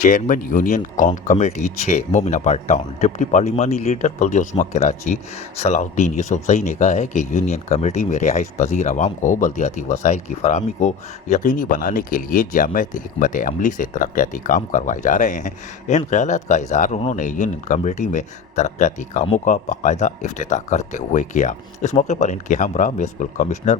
Chairman union committee 6 Mominabad town. Deputy पार्लिमानी leader Baldia Uzma Karachi Salahuddin Yousafzai ने कहा है कि यूनियन कमेटी में रिहाइश पजीर आवाम को बल्दियाती वसाइल की फराहमी को यकीनी बनाने के लिए जामत हिकमत अमली से तरक्याती काम करवाए जा रहे हैं। इन ख्यालात का इजहार उन्होंने यूनियन कमेटी में तरक्याती कामों का बाकायदा इफ्तिताह करते हुए किया। इस मौके पर इनके हमरा municipal commissioner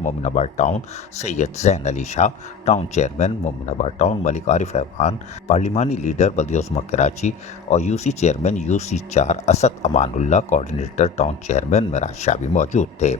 Mominabad town Syed Zain Ali Shah, town chairman Mominabad town Malik Arif Ahwan, पार्लिमानी लीडर बल्दी उस्मा कराची और UC chairman UC 4 Asad Amanullah, coordinator town chairman Meraj Shah भी मौजूद थे।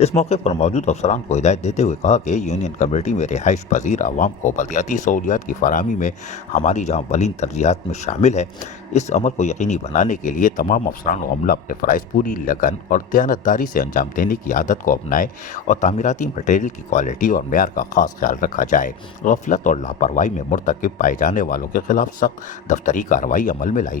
इस मौके पर मौजूद अफसरान को हिदायत देते हुए कहा कि यूनियन कमेटी में रिहाइश पजीर आवाम को बल्दियाती सहूलियात की फराहमी में हमारी जहाँ बलीन तरजीहात में शामिल है, इस अमल को यकीनी बनाने के लिए तमाम अफसरान और अमला अपने फ़राइज़ पूरी लगन और दयानतदारी से अंजाम देने की आदत को अपनाएं और तामीराती मटेरियल की क्वालिटी और मेयार का खास ख्याल रखा जाए। गफलत और लापरवाही में मुर्तकिब पाए जाने वालों के खिलाफ सख्त दफ्तरी कार्रवाई अमल में लाई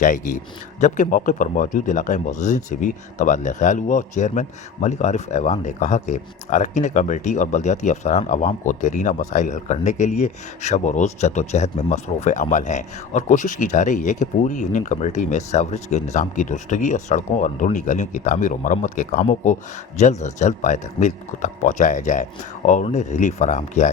जाएगी। जबकि मौके पर मौजूद इलाक़ाई मुअज़्ज़िज़ीन से भी तबादला ख्याल हुआ और चेयरमैन मलिक आरिफ अहवान ने कहा कि अरकान कमेटी और बल्दियाती अफसरान आवाम को देरीना मसाइल हल करने के लिए शब व रोज़ जद्दोजहद में मसरूफ़ अमल हैं और कोशिश की जा रही है कि पूरी यूनियन कमेटी में सीवरेज के निज़ाम की दुरुस्तगी और सड़कों और अंदरूनी गलियों की तामीर और मरम्मत के कामों को जल्द अज जल्द पाए तकमील तक पहुँचाया जाए और उन्हें रिलीफ फराहम किया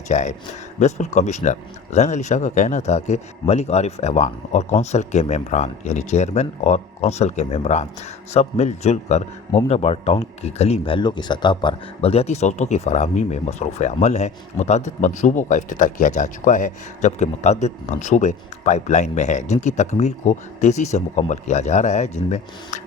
जाए। म्यूनसिपल कमिश्नर जैन अली शाह का कहना था कि मलिक आरिफ अहवान और कौंसल के मेंबरान यानी चेयरमैन और कौंसल के मेंबरान सब मिलजुल कर मोमिनाबाद टाउन की गली महलों की सतह पर बल्दियाती सहूलतों की फराहमी में मसरूफ़ अमल हैं। मुतअद्दिद मनसूबों का इफ्तिताह किया जा चुका है, जबकि मुतअद्दिद मनसूबे पाइपलाइन में है जिनकी तकमील को तेज़ी से मुकम्मल किया जा रहा है, जिनमें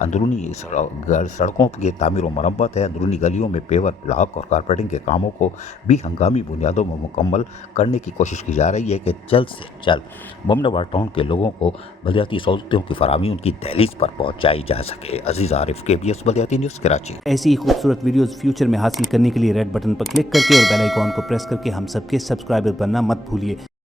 अंदरूनी सड़कों की तामीर व मरम्मत है। अंदरूनी गलियों में पेवर ब्लॉक और कारपेटिंग के कामों को भी हंगामी बुनियादों में मुकम्मल करने की कोशिश की जा रही है कि जल्द से जल्द मोमिनाबाद टाउन के लोगों को बल्दियाती सहूलतों की फराहमी उनकी दहलीज पर पहुँचाई जा सके। अजीज़ आरिफ, KBS बल्दियाती न्यूज़ कराची। ऐसी ही खूबसूरत वीडियोस फ्यूचर में हासिल करने के लिए रेड बटन पर क्लिक करके और बेल आइकॉन को प्रेस करके हम सबके सब्सक्राइबर बनना मत भूलिए।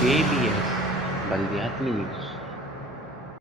KBS बल्दियाती न्यूज़।